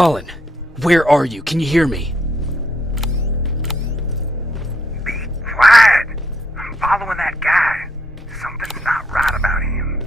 Colin, where are you? Can you hear me? Be quiet! I'm following that guy. Something's not right about him.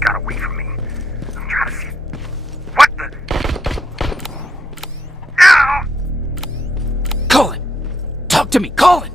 Got away from me. I'm trying to see. What the? Ow! Colin! Talk to me, Colin!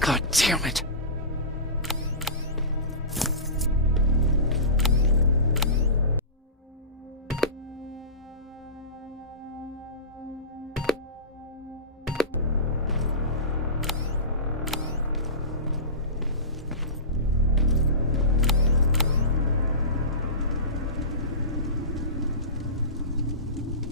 God damn it!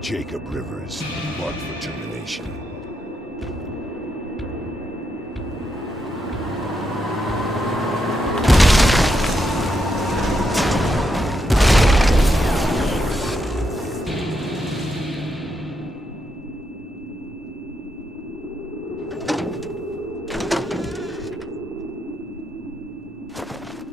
Jacob Rivers, marked for termination.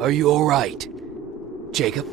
Are you all right, Jacob?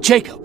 Jacob!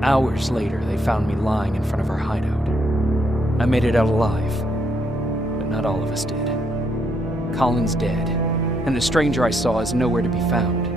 Hours later, they found me lying in front of our hideout. I made it out alive, but not all of us did. Colin's dead, and the stranger I saw is nowhere to be found.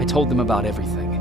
I told them about everything.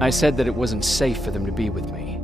I said that it wasn't safe for them to be with me.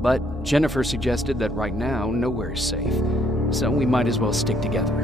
But Jennifer suggested that right now, nowhere is safe, so we might as well stick together.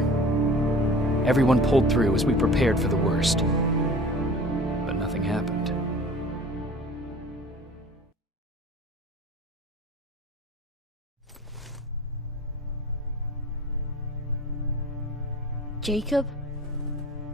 Everyone pulled through as we prepared for the worst, but nothing happened. Jacob?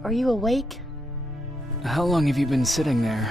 Are you awake? How long have you been sitting there?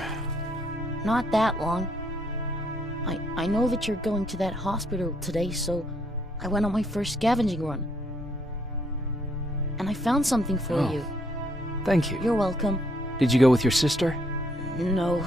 Not that long. I know that you're going to that hospital today, so I went on my first scavenging run. And I found something for Oh. you. Thank you. You're welcome. Did you go with your sister? No.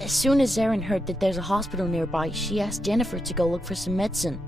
As soon as Erin heard that there's a hospital nearby, she asked Jennifer to go look for some medicine.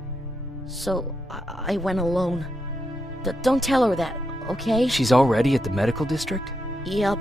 So, I went alone. Don't tell her that, okay? She's already at the medical district? Yep.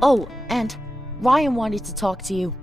Oh, and Ryan wanted to talk to you.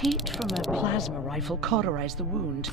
Heat from a plasma rifle cauterized the wound.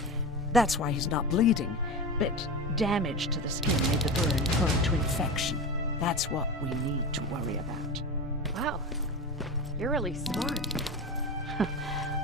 That's why he's not bleeding. But damage to the skin made the burn prone to infection. That's what we need to worry about. Wow, you're really smart.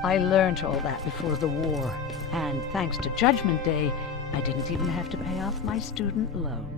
I learned all that before the war. And thanks to Judgment Day, I didn't even have to pay off my student loan.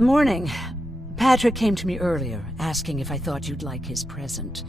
Morning. Patrick came to me earlier, asking if I thought you'd like his present.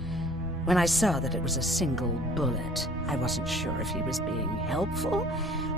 When I saw that it was a single bullet, I wasn't sure if he was being helpful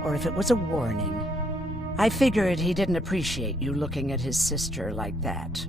or if it was a warning. I figured he didn't appreciate you looking at his sister like that.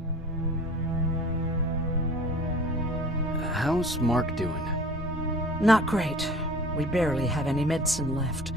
How's Mark doing? Not great. We barely have any medicine left.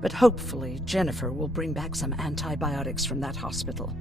But hopefully Jennifer will bring back some antibiotics from that hospital.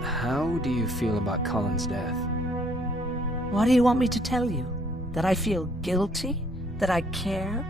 How do you feel about Colin's death? What do you want me to tell you? That I feel guilty? That I care?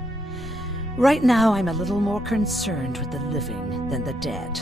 Right now, I'm a little more concerned with the living than the dead.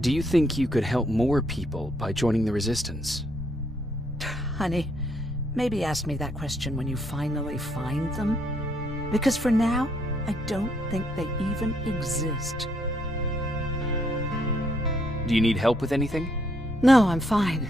Do you think you could help more people by joining the Resistance? Honey, maybe ask me that question when you finally find them. Because for now, I don't think they even exist. Do you need help with anything? No, I'm fine.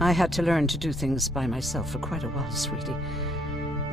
I had to learn to do things by myself for quite a while, sweetie.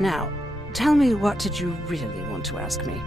Now, tell me, what did you really want to ask me?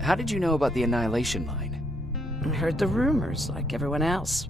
How did you know about the Annihilation Mine? I heard the rumors, like everyone else.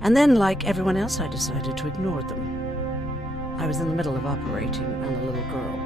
And then, like everyone else, I decided to ignore them. I was in the middle of operating on a little girl.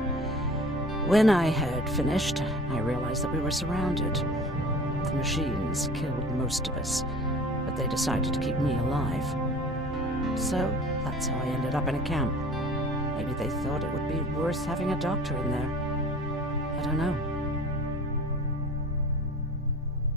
When I had finished, I realized that we were surrounded. The machines killed most of us, but they decided to keep me alive. So, that's how I ended up in a camp. Maybe they thought it would be worth having a doctor in there. I don't know.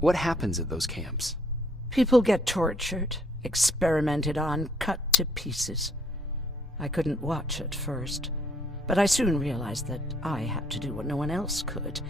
What happens at those camps? People get tortured, experimented on, cut to pieces. I couldn't watch at first, but I soon realized that I had to do what no one else could.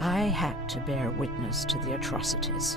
I had to bear witness to the atrocities.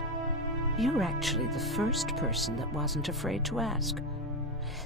You're actually the first person that wasn't afraid to ask.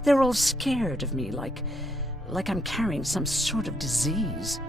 They're all scared of me, like I'm carrying some sort of disease.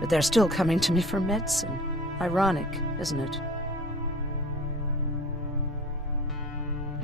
But they're still coming to me for medicine. Ironic, isn't it?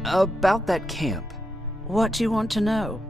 About that camp. What do you want to know?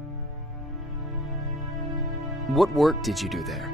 What work did you do there?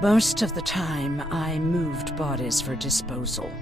Most of the time, I moved bodies for disposal.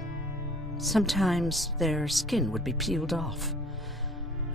Sometimes their skin would be peeled off.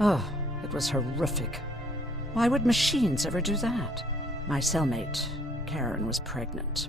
Oh, it was horrific. Why would machines ever do that? My cellmate, Karen, was pregnant.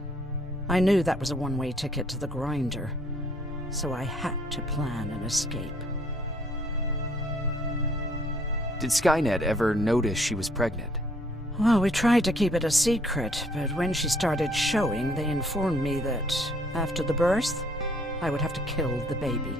I knew that was a one-way ticket to the grinder, so I had to plan an escape. Did Skynet ever notice she was pregnant? Well, we tried to keep it a secret, but when she started showing, they informed me that after the birth, I would have to kill the baby.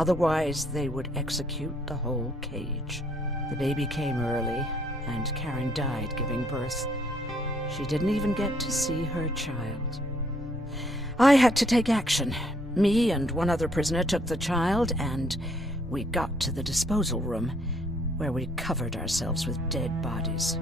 Otherwise, they would execute the whole cage. The baby came early, and Karen died giving birth. She didn't even get to see her child. I had to take action. Me and one other prisoner took the child, and we got to the disposal room, where we covered ourselves with dead bodies.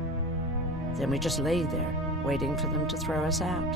Then we just lay there, waiting for them to throw us out.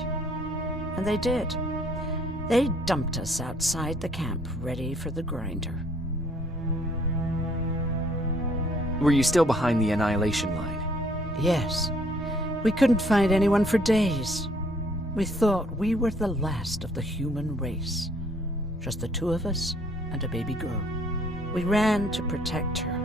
And they did. They dumped us outside the camp, ready for the grinder. Were you still behind the annihilation line? Yes. We couldn't find anyone for days. We thought we were the last of the human race. Just the two of us and a baby girl. We ran to protect her,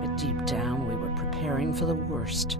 but deep down we were preparing for the worst.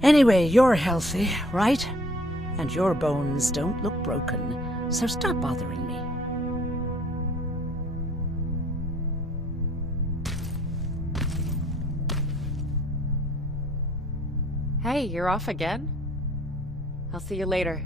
Anyway, you're healthy, right? And your bones don't look broken, so stop bothering me. Hey, you're off again? I'll see you later.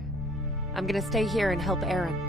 I'm gonna stay here and help Aaron.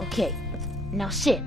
Okay, now sit.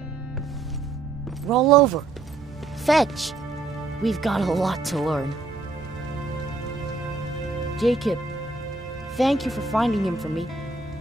Roll over. Fetch. We've got a lot to learn. Jacob, thank you for finding him for me.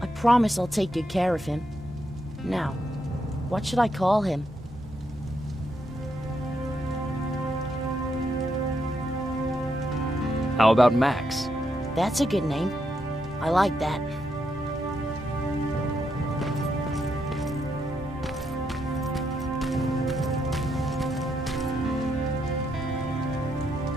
I promise I'll take good care of him. Now, what should I call him? How about Max? That's a good name. I like that.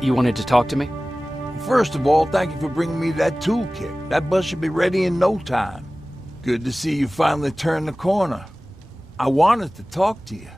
You wanted to talk to me? First of all, thank you for bringing me that toolkit. That bus should be ready in no time. Good to see you finally turned the corner. I wanted to talk to you.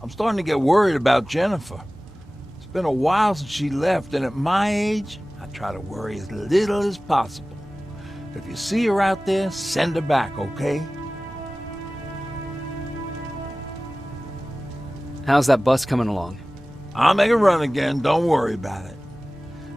I'm starting to get worried about Jennifer. It's been a while since she left, and at my age, I try to worry as little as possible. If you see her out there, send her back, okay? How's that bus coming along? I'll make a run again, don't worry about it.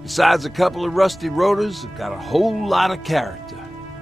Besides a couple of rusty rotors, I've got a whole lot of character.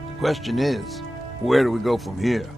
The question is, where do we go from here?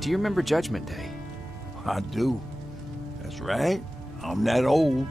Do you remember Judgment Day? I do. That's right. I'm that old.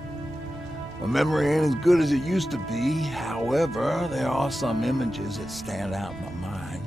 My memory ain't as good as it used to be. However, there are some images that stand out in my mind.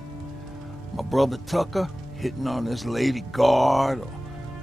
My brother Tucker hitting on this lady guard, or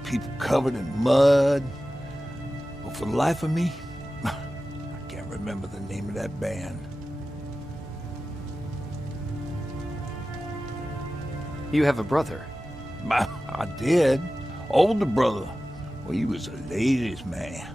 people covered in mud. But for the life of me, I can't remember the name of that band. You have a brother. I did. Older brother. Well, he was a ladies' man.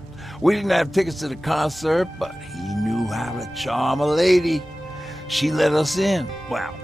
We didn't have tickets to the concert, but he knew how to charm a lady. She let us in. Well,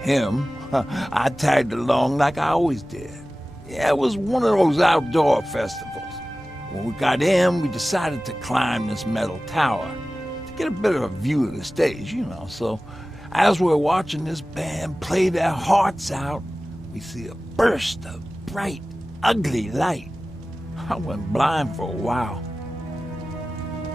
him. I tagged along like I always did. Yeah, it was one of those outdoor festivals. When we got in, we decided to climb this metal tower to get a bit of a view of the stage, you know. So as we're watching this band play their hearts out, we see a burst of bright, ugly light. I went blind for a while.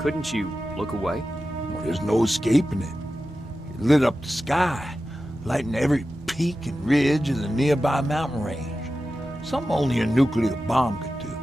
Couldn't you look away? Well, there's no escaping it. It lit up the sky, lighting every peak and ridge of the nearby mountain range. Something only a nuclear bomb could do.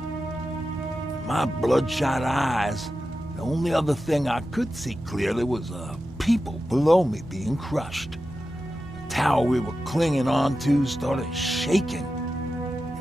My bloodshot eyes, the only other thing I could see clearly was people below me being crushed. The tower we were clinging onto started shaking.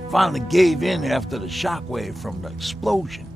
It finally gave in after the shockwave from the explosion.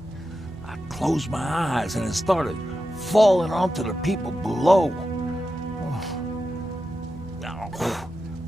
I closed my eyes and it started falling onto the people below. Now,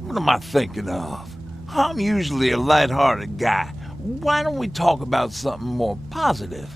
what am I thinking of? I'm usually a lighthearted guy. Why don't we talk about something more positive?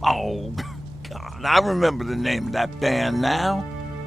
Oh, God, I remember the name of that band now.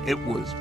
It was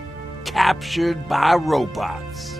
Captured by Robots.